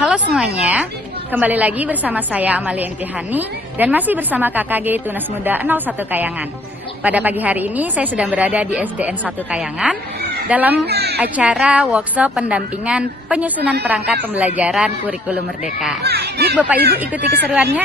Halo semuanya, kembali lagi bersama saya Amalia Intihani dan masih bersama KKG Tunas Muda 01 Kayangan. Pada pagi hari ini saya sedang berada di SDN 1 Kayangan dalam acara workshop pendampingan penyusunan perangkat pembelajaran kurikulum merdeka. Yuk Bapak Ibu ikuti keseruannya.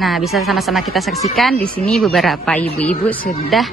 Nah, bisa sama-sama kita saksikan di sini beberapa ibu-ibu sudah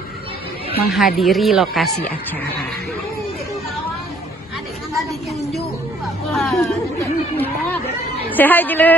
menghadiri lokasi acara. Sehat dulu.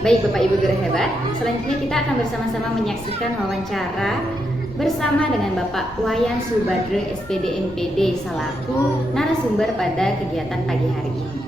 Baik Bapak Ibu guru hebat, selanjutnya kita akan bersama-sama menyaksikan wawancara bersama dengan Bapak Wayan Subadre SPD MPD selaku narasumber pada kegiatan pagi hari ini.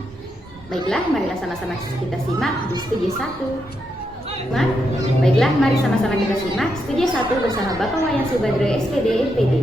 Baiklah, marilah sama-sama kita simak di Studio 1. Baiklah, mari sama-sama kita simak Studio 1 bersama Bapak Wayan Subadre SPD MPD.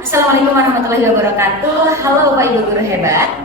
Assalamualaikum warahmatullahi wabarakatuh. Halo Bapak Ibu guru hebat.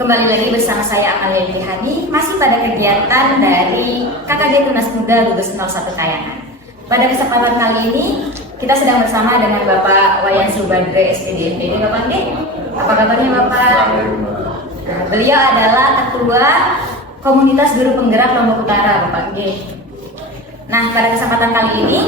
Kembali lagi bersama saya Amalia Intihani, masih pada kegiatan dari KKG Tunas Muda Lulus 01 Kayangan. Pada kesempatan kali ini kita sedang bersama dengan Bapak Wayan Subadre SPD MPD. Bapak G, apa kabarnya Bapak? Beliau adalah Ketua Komunitas Guru Penggerak Lombok Utara, Bapak G. Nah, pada kesempatan kali ini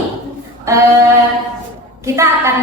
kita akan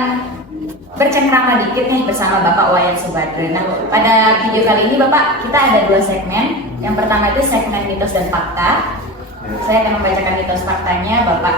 bercengkrama dikit nih bersama Bapak Wayan Subadre. Nah, pada video kali ini Bapak, kita ada dua segmen. Yang pertama itu segmen mitos dan fakta. Saya akan membacakan mitos faktanya, Bapak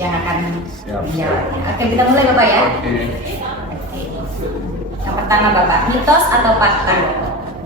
yang akan menjawabnya. Oke, kita mulai Bapak ya. Yang pertama Bapak, mitos atau fakta?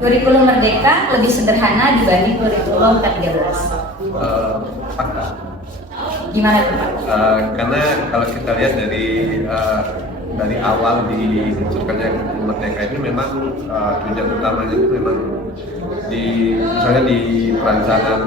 Kurikulum merdeka lebih sederhana dibanding kurikulum K13. Fakta. Gimana tuh Pak? Karena kalau kita lihat dari awal diluncurkannya kurikulum merdeka ini memang tujuan utamanya itu memang misalnya di perancangan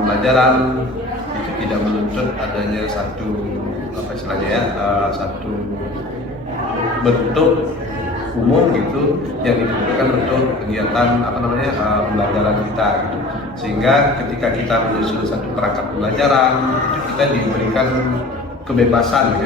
pembelajaran itu tidak menuntut adanya satu satu bentuk umum gitu yang dibutuhkan untuk kegiatan pembelajaran kita gitu. Sehingga ketika kita menyusun satu perangkat pembelajaran itu kita diberikan kebebasan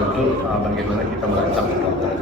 untuk bagaimana kita merancang pembelajaran.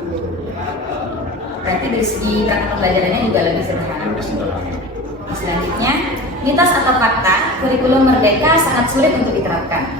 Berarti dari segi perangkat pembelajarannya juga lebih sederhana. Selanjutnya, mitos atau fakta kurikulum merdeka sangat sulit untuk diterapkan.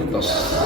Mitos.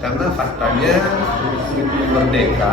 Karena faktanya kurikulum merdeka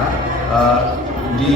di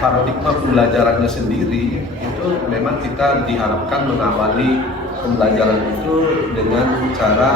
paradigma pembelajarannya sendiri itu memang kita diharapkan mengawali pembelajaran itu dengan cara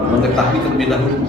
mengetahui terlebih dahulu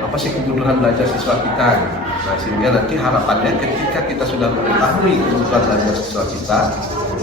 apa sih kebutuhan belajar siswa kita. Nah, sehingga nanti harapannya ketika kita sudah mengetahui kebutuhan belajar siswa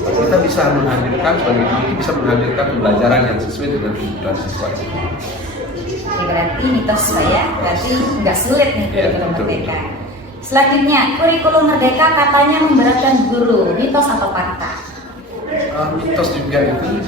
kita bisa menghadirkan pembelajaran yang sesuai dengan kebutuhan siswa itu. Oke, berarti mitos saya berarti nggak sulit nih kurikulum merdeka. Selanjutnya, kurikulum merdeka katanya memberatkan guru, mitos atau fakta? Mitos juga itu.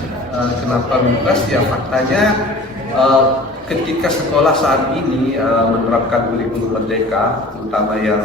Kenapa mitos? Ya faktanya ketika sekolah saat ini menerapkan kurikulum merdeka, terutama yang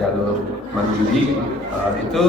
jalur mandiri, itu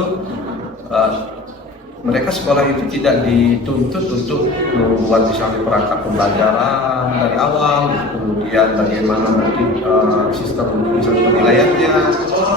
mereka sekolah itu tidak dituntut untuk membuat misalnya perangkat pembelajaran dari awal, kemudian bagaimana nanti sistem penulisan penilaiannya,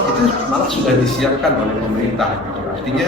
itu malah sudah disiapkan oleh pemerintah. Gitu. Artinya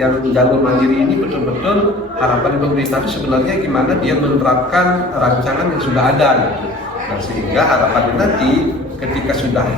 yang jalur mandiri ini betul-betul harapan pemerintah itu sebenarnya gimana dia menerapkan rancangan yang sudah ada. Gitu. Nah, sehingga harapannya nanti ketika sudah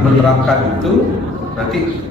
menerapkan itu nanti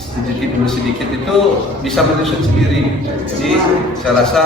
sedikit demi sedikit itu bisa menyusun sendiri. Jadi saya rasa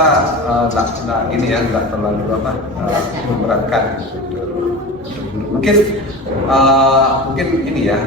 nggak terlalu memberatkan. Mungkin ini ya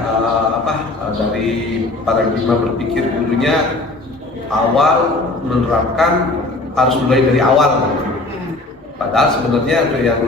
dari paradigma berpikir gurunya awal menerapkan harus mulai dari awal. Padahal sebenarnya yang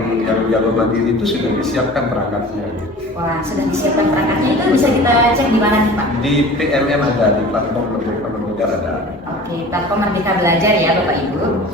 jalur mandiri itu sudah disiapkan perangkatnya. Wah, sudah disiapkan perangkatnya, itu bisa kita cek di mana nih Pak? Di PMM ada, di platform Merdeka Belajar ada. Oke, platform Merdeka Belajar ya Bapak Ibu.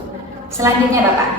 Selanjutnya Bapak,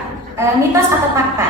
mitos atau fakta?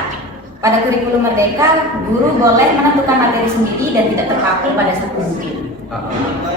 Pada kurikulum merdeka, guru boleh menentukan materi sendiri dan tidak terpaku pada satu buku.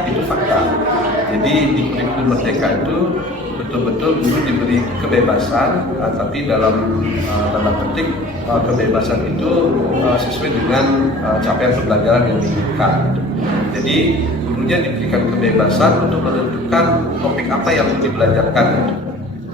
Itu fakta. Jadi di kurikulum Merdeka itu betul-betul guru diberi kebebasan, tapi dalam tanda petik kebebasan itu sesuai dengan capaian pembelajaran yang diinginkan. Jadi gurunya diberikan kebebasan untuk menentukan topik apa yang mau dibelajarkan.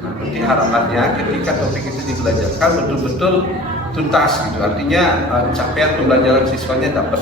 Nanti harapannya ketika topik itu dibelajarkan betul-betul tuntas gitu, artinya capaian pembelajaran siswanya dapat.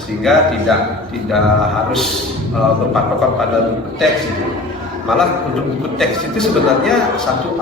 Sehingga tidak harus berpatokan pada buku teks gitu. Malah untuk buku teks itu sebenarnya satu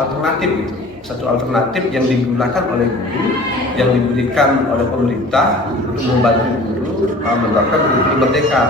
alternatif yang digunakan oleh guru, yang diberikan oleh pemerintah untuk membantu guru menerapkan kurikulum Merdeka.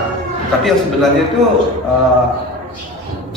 Tapi yang sebenarnya itu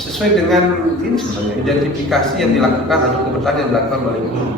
sesuai dengan ini sebenarnya identifikasi yang dilakukan atau pemetaan yang dilakukan oleh guru.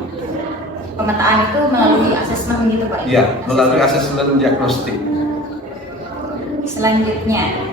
Pemetaan itu melalui asesmen gitu Pak? Iya, melalui asesmen diagnostik. Selanjutnya,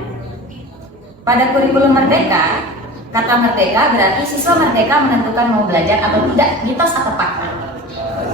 pada kurikulum Merdeka, kata merdeka berarti siswa merdeka menentukan mau belajar atau tidak, mitos atau fakta?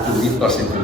Itu mitos itu.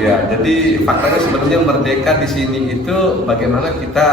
Ya, jadi faktanya sebenarnya merdeka di sini itu bagaimana kita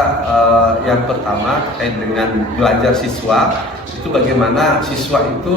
yang pertama terkait dengan belajar siswa itu bagaimana siswa itu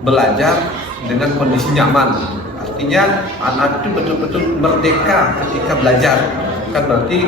belajar dengan kondisi nyaman. Artinya anak itu betul-betul merdeka ketika belajar, bukan berarti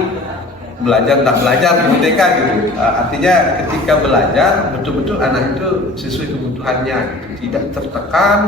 belajar tak belajar merdeka gitu. Artinya ketika belajar betul-betul anak itu sesuai kebutuhannya gitu. Tidak tertekan,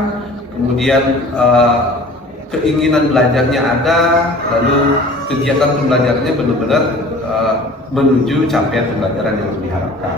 kemudian keinginan belajarnya ada, lalu kegiatan pembelajarannya benar-benar menuju capaian pembelajaran yang diharapkan.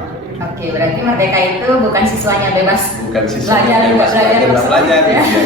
Oke, berarti merdeka itu bukan siswanya bebas, bukan siswanya bebas belajar ya. Gitu.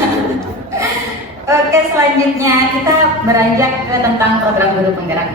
Oke, selanjutnya kita beranjak ke tentang program guru penggerak.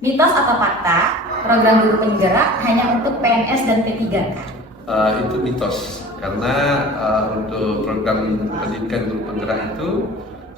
Mitos atau fakta, program guru penggerak hanya untuk PNS dan P3 kah? Itu mitos, karena untuk program pendidikan guru penggerak itu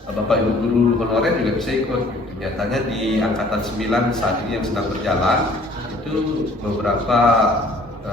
Bapak Ibu guru honorer juga bisa ikut. Nyatanya di angkatan 9 saat ini yang sedang berjalan itu beberapa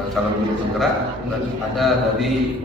calon guru penggerak ada dari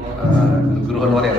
guru honorer.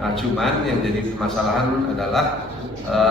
Nah, cuman yang jadi permasalahan adalah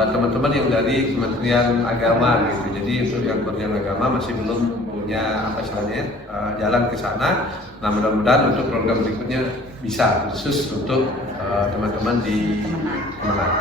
teman-teman yang dari Kementerian Agama gitu. Jadi untuk yang Kementerian Agama masih belum punya apa istilahnya jalan ke sana. Nah, mudah-mudahan untuk program berikutnya bisa khusus untuk teman-teman di Kemenang.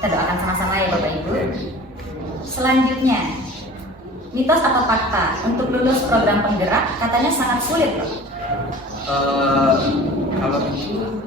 Kita doakan sama-sama ya Bapak Ibu. Selanjutnya, mitos atau fakta, untuk lulus program penggerak katanya sangat sulit loh. Kalau itu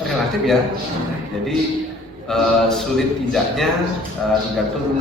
relatif ya. Jadi sulit tidaknya tergantung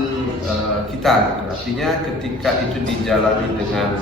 kita gitu. Artinya ketika itu dijalani dengan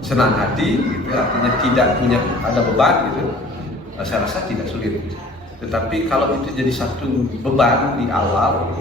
senang hati gitu, artinya tidak punya ada beban gitu, saya rasa tidak sulit. Tetapi kalau itu jadi satu beban di awal,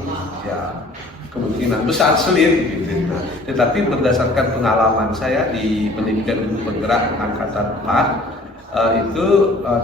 ya kemungkinan besar sulit gitu. Nah, tetapi berdasarkan pengalaman saya di pendidikan guru penggerak angkatan 4 itu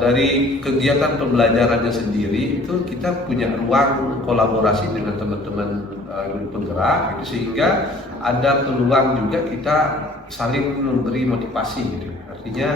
dari kegiatan pembelajarannya sendiri itu kita punya ruang kolaborasi dengan teman-teman guru penggerak gitu, sehingga ada peluang juga kita saling memberi motivasi gitu. Artinya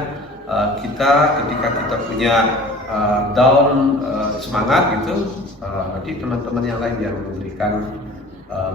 kita ketika kita punya down semangat gitu, nanti teman-teman yang lain yang memberikan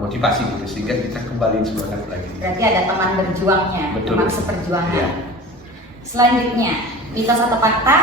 motivasi gitu, sehingga kita kembali semangat lagi. Berarti ada teman berjuangnya, betul, teman seperjuangan. Ya. Selanjutnya, mitos atau fakta,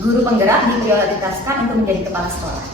guru penggerak diprioritaskan untuk menjadi kepala sekolah?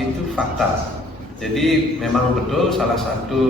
Itu fakta. Jadi memang betul salah satu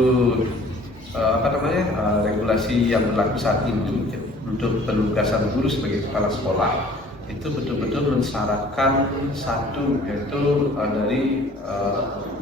regulasi yang berlaku saat ini untuk penugasan guru sebagai kepala sekolah itu betul-betul mensyaratkan satu, yaitu dari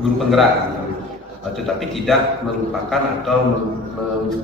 guru penggerak gitu. Tetapi tidak melupakan atau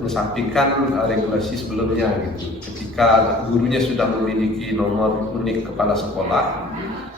mensampingkan regulasi sebelumnya gitu. Ketika gurunya sudah memiliki nomor unik kepala sekolah,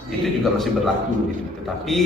itu juga masih berlaku gitu. Tetapi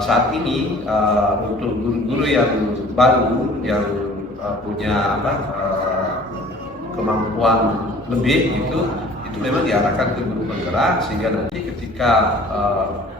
saat ini untuk guru-guru yang baru yang punya kemampuan lebih itu memang diarahkan ke guru penggerak, sehingga nanti ketika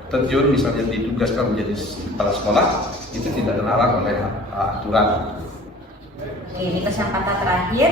terjun misalnya ditugaskan menjadi kepala sekolah itu tidak terlarang oleh aturan. Mitos yang fakta terakhir,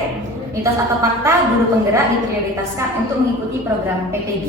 mitos atau fakta guru penggerak diprioritaskan untuk mengikuti program PPG?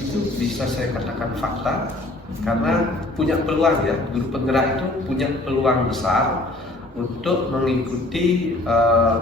Itu bisa saya katakan fakta, karena punya peluang ya, guru penggerak itu punya peluang besar untuk mengikuti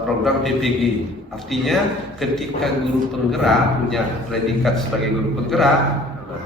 program PPG. Artinya ketika guru penggerak punya predikat sebagai guru penggerak,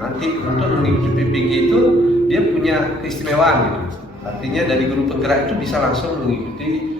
nanti untuk mengikuti PPG itu dia punya keistimewaan gitu. Artinya dari guru penggerak itu bisa langsung mengikuti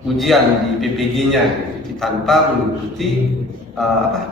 ujian di PPG-nya gitu, tanpa mengikuti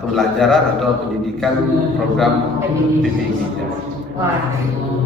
pembelajaran atau pendidikan program PPG-nya. Wah,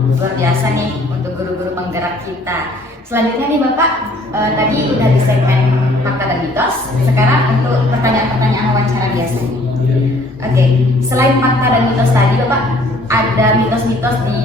luar biasa nih untuk guru-guru penggerak kita. Selanjutnya nih Bapak, tadi udah di segmen fakta dan mitos. Sekarang untuk pertanyaan-pertanyaan wawancara biasa. Oke, selain fakta dan mitos tadi Bapak, ada mitos-mitos di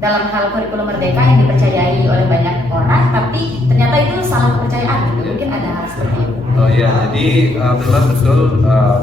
dalam hal kurikulum merdeka yang dipercayai oleh banyak orang, tapi ternyata itu salah kepercayaan gitu. Mungkin ada hal seperti itu. Oh ya, jadi memang betul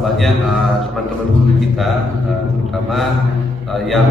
banyak teman-teman guru kita, terutama yang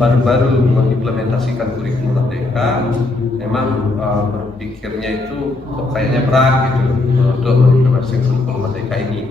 baru-baru mengimplementasikan kurikulum merdeka, memang berpikirnya itu kok kayaknya berat gitu untuk mengimplementasikan kurikulum merdeka ini.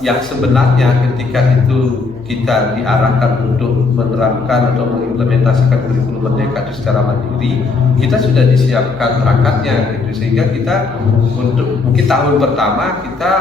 Yang sebenarnya ketika itu kita diarahkan untuk menerapkan atau mengimplementasikan kurikulum merdeka itu secara mandiri, kita sudah disiapkan perangkatnya gitu, sehingga kita untuk mungkin tahun pertama kita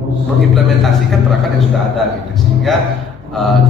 mengimplementasikan perangkat yang sudah ada gitu, sehingga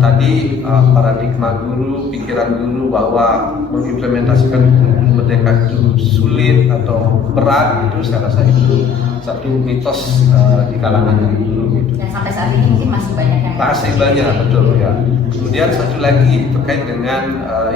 tadi paradigma guru, pikiran guru bahwa mengimplementasikan kurikulum merdeka itu sulit atau berat, itu saya rasa itu satu mitos di kalangan guru gitu. Dan sampai saat ini mungkin masih banyak yang Masih banyak, betul ya. Kemudian satu lagi terkait dengan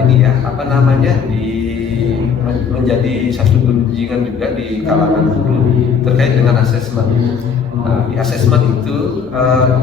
ini ya, apa namanya, menjadi satu gunjingan juga di kalangan guru terkait dengan asesmen. Nah, di asesmen itu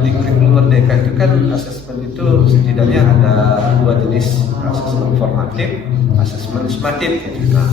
di kurikulum merdeka itu kan asesmen itu setidaknya ada dua jenis, asesmen formatif, asesmen sumatif. Gitu. Nah,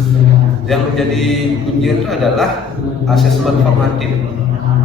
yang menjadi gunjingan itu adalah asesmen formatif.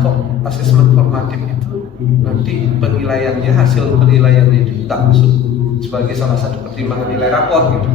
Kok asesmen formatif itu nanti penilaiannya, hasil penilaiannya itu tak masuk sebagai salah satu pertimbangan nilai rapor gitu.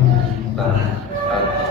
Nah,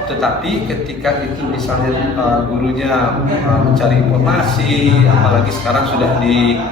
tetapi ketika itu misalnya gurunya mencari informasi, apalagi sekarang sudah di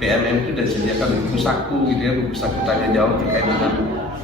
PMM itu sudah disediakan buku saku gitu ya, buku saku tanya jawab terkait dengan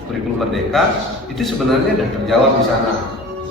kurikulum merdeka, itu sebenarnya sudah terjawab di sana.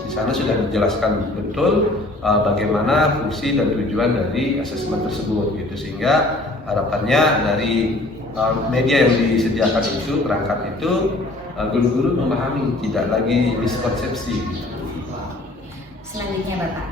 Di sana sudah dijelaskan betul bagaimana fungsi dan tujuan dari asesmen tersebut gitu, sehingga harapannya dari media yang disediakan itu, perangkat itu, guru-guru memahami, tidak lagi miskonsepsi. Selanjutnya Bapak,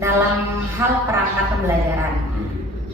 dalam hal perangkat pembelajaran,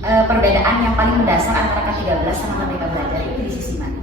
perbedaan yang paling mendasar antara K13 sama Merdeka Belajar itu di sisi mana?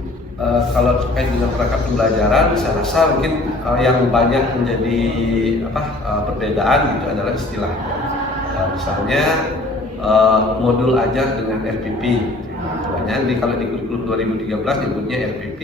Kalau terkait dengan perangkat pembelajaran, saya rasa mungkin yang banyak menjadi perbedaan gitu adalah istilah. Misalnya modul ajar dengan RPP. Kalau di kurikulum 2013 nyebutnya RPP,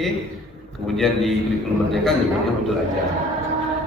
kemudian di kurikulum merdeka nyebutnya modul ajar.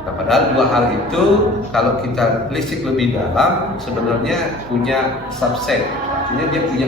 Nah, padahal dua hal itu kalau kita telisik lebih dalam sebenarnya punya subset, artinya dia punya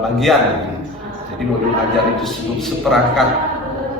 bagian gitu. Jadi modul ajar itu seperangkat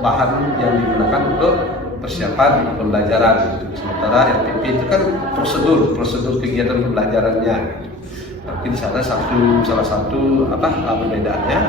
bahan yang digunakan untuk persiapan pembelajaran gitu. Sementara RPP itu kan prosedur kegiatan pembelajarannya gitu. Mungkin salah satu perbedaannya.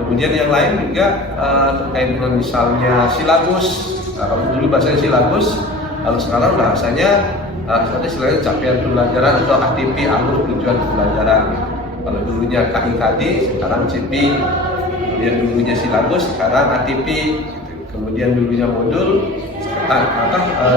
Kemudian yang lain juga terkait dengan misalnya silabus. Nah, kalau dulu bahasanya silabus, kalau sekarang bahasanya istilahnya capaian pembelajaran atau ATP, alur tujuan pembelajaran. Kalau dulunya KIKD, sekarang CP. Kemudian dulunya silabus, sekarang ATP. Kemudian dulunya modul,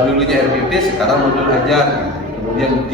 dulunya RPP, sekarang modul ajar. Kemudian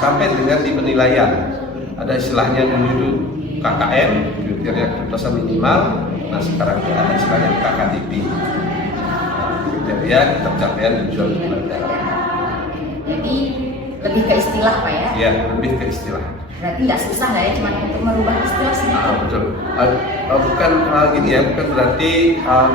sampai dengan di penilaian. Ada istilahnya dulu itu KKM, kriteria ketuntasan minimal. Nah, sekarang ada istilahnya KKTP, kriteria ketercapaian tujuan pembelajaran. Jadi lebih ke istilah Pak ya? Iya, lebih ke istilah. Berarti nggak susah lah ya, cuma untuk merubah istilah sih. Betul. Bukan gini ya, bukan berarti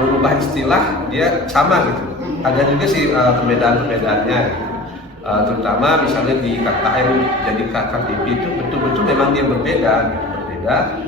merubah istilah dia sama gitu. Ada juga sih perbedaan-perbedaannya. Terutama misalnya di KKM jadi KKTP itu betul-betul memang dia berbeda.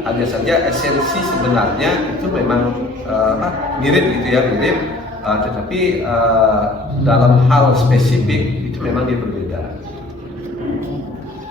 Hanya saja esensi sebenarnya itu memang mirip gitu ya, tetapi dalam hal spesifik itu memang dia berbeda.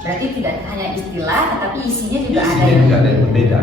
Berarti tidak hanya istilah, tetapi isinya juga ada yang berbeda.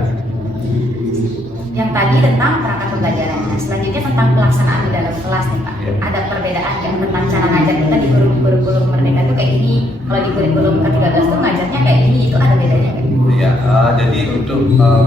Yang tadi tentang perangkat pembelajarannya. Selanjutnya tentang pelaksanaan di dalam kelas nih Pak. Ya. Ada perbedaan yang tentang cara ngajar kita di kurikulum Merdeka itu kayak ini. Kalau di kurikulum ke-13 tuh ngajarnya kayak ini, itu ada bedanya kan? Ya, jadi untuk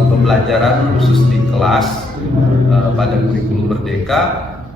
pembelajaran khusus di kelas pada kurikulum Merdeka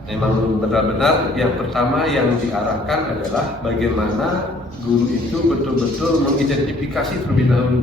memang benar-benar yang pertama yang diarahkan adalah bagaimana guru itu betul-betul mengidentifikasi terlebih dahulu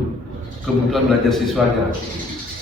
kebutuhan belajar siswanya,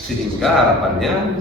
sehingga harapannya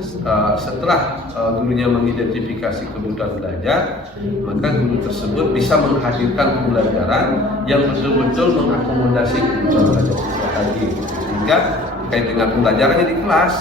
setelah gurunya mengidentifikasi kebutuhan belajar, maka guru tersebut bisa menghadirkan pembelajaran yang betul-betul mengakomodasi kebutuhan belajar siswa tadi. Sehingga terkait dengan pembelajarannya di kelas,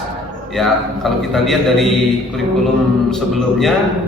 ya kalau kita lihat dari kurikulum sebelumnya,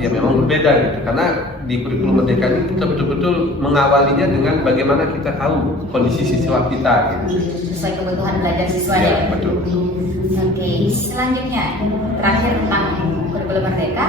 ya memang berbeda gitu. Karena di kurikulum Merdeka ini kita betul-betul mengawalinya dengan bagaimana kita tahu kondisi siswa kita gitu. Sesuai kebutuhan belajar siswanya. Ya, betul. Oke, selanjutnya terakhir tentang kurikulum Merdeka,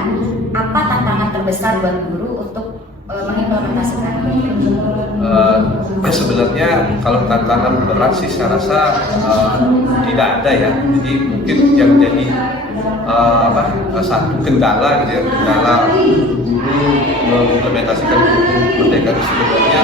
apa tantangan terbesar buat guru untuk mengimplementasikan sebenarnya kalau tantangan berat sih saya rasa tidak ada ya. Jadi mungkin yang jadi satu kendala gitu ya, kendala guru mengimplementasikan kurikulum Merdeka itu sebenarnya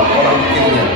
orang pikirnya.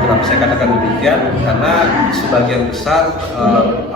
Kenapa saya katakan demikian? Karena sebagian besar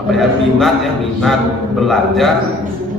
minat belajar,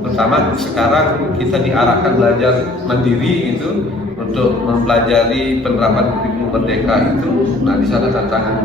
terutama sekarang kita diarahkan belajar mandiri gitu untuk mempelajari penerapan kurikulum Merdeka itu. Nah, di sana tantangan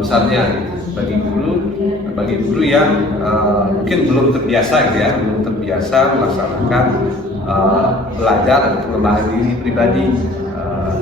besarnya bagi guru yang mungkin belum terbiasa gitu ya, belum terbiasa melaksanakan belajar atau pengembangan diri pribadi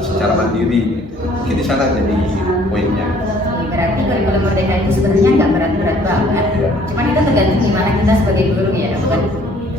secara mandiri. Mungkin di sana jadi poinnya. Berarti kurikulum Merdeka itu sebenarnya nggak berat-berat banget. Ya. Cuman itu tergantung gimana kita sebagai guru nih ya, bukan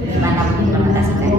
gimana mengimplementasikan.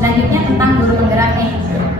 Selanjutnya tentang guru penggerak nih.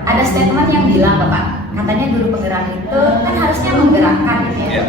Ada statement yang bilang Bapak, katanya guru penggerak itu kan harusnya menggerakkan ya. Ya.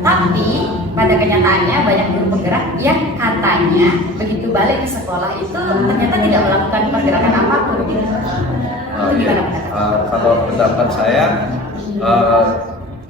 Tapi pada kenyataannya banyak guru penggerak yang katanya begitu balik ke sekolah itu ternyata tidak melakukan pergerakan apapun gitu. Kalau pendapat saya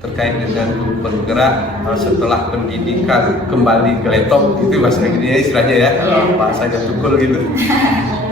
terkait dengan guru penggerak setelah pendidikan kembali ke laptop, itu bahasa gini ya istilahnya ya, bahasanya tukul gitu,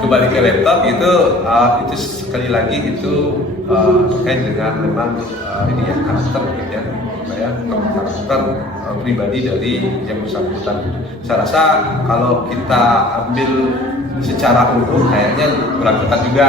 kembali ke laptop itu sekali lagi itu terkait dengan memang ini ya karakter gitu ya, karakter pribadi dari yang bersangkutan. Saya rasa kalau kita ambil secara umum kayaknya berantakan juga.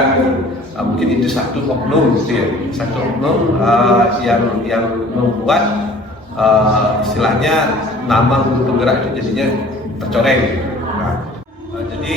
Mungkin itu satu oknum gitu ya, satu oknum yang membuat istilahnya nama guru penggerak itu jadinya tercoreng. Jadi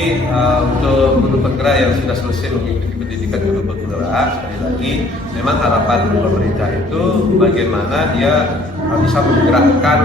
untuk guru penggerak yang sudah selesai mengikuti pendidikan guru penggerak, sekali lagi memang harapan pemerintah itu bagaimana dia bisa menggerakkan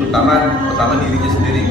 pertama dirinya sendiri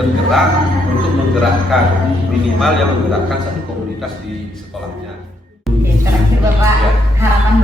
tergerak untuk menggerakkan minimal yang menggerakkan satu komunitas di sekolahnya. Oke, terakhir Bapak, harapan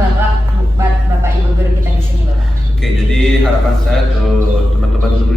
Bapak Ibu guru kita di sini Bapak. Oke, jadi harapan saya untuk teman-teman guru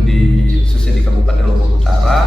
khususnya di Kabupaten Lombok Utara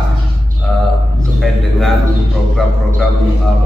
terkait dengan program-program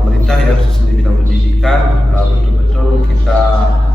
pemerintah ya khususnya di bidang pendidikan, betul-betul kita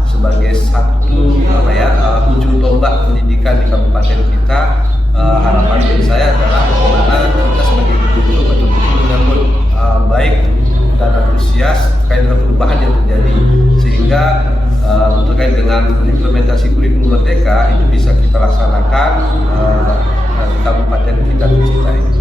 sebagai satu ujung tombak pendidikan di kabupaten kita. Harapan dari saya adalah bagaimana kita sebagai guru betul-betul menyambut baik dan antusias terkait dengan perubahan yang terjadi, sehingga terkait dengan implementasi kurikulum Merdeka itu bisa kita laksanakan di kabupaten kita tercinta ini.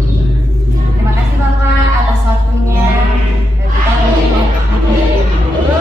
Terima kasih Bapak atas waktunya. Kita dulu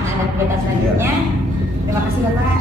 ada kegiatan selanjutnya. Terima kasih Bapak.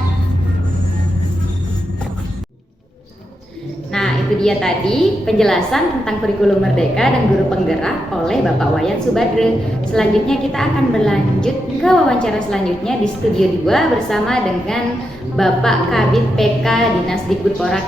Nah, itu dia tadi penjelasan tentang kurikulum Merdeka dan guru penggerak oleh Bapak Wayan Subadre. Selanjutnya kita akan berlanjut ke wawancara selanjutnya di Studio 2 bersama dengan Bapak Kabid PK Dinas Dikbudpora.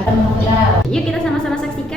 Yuk kita sama-sama saksikan.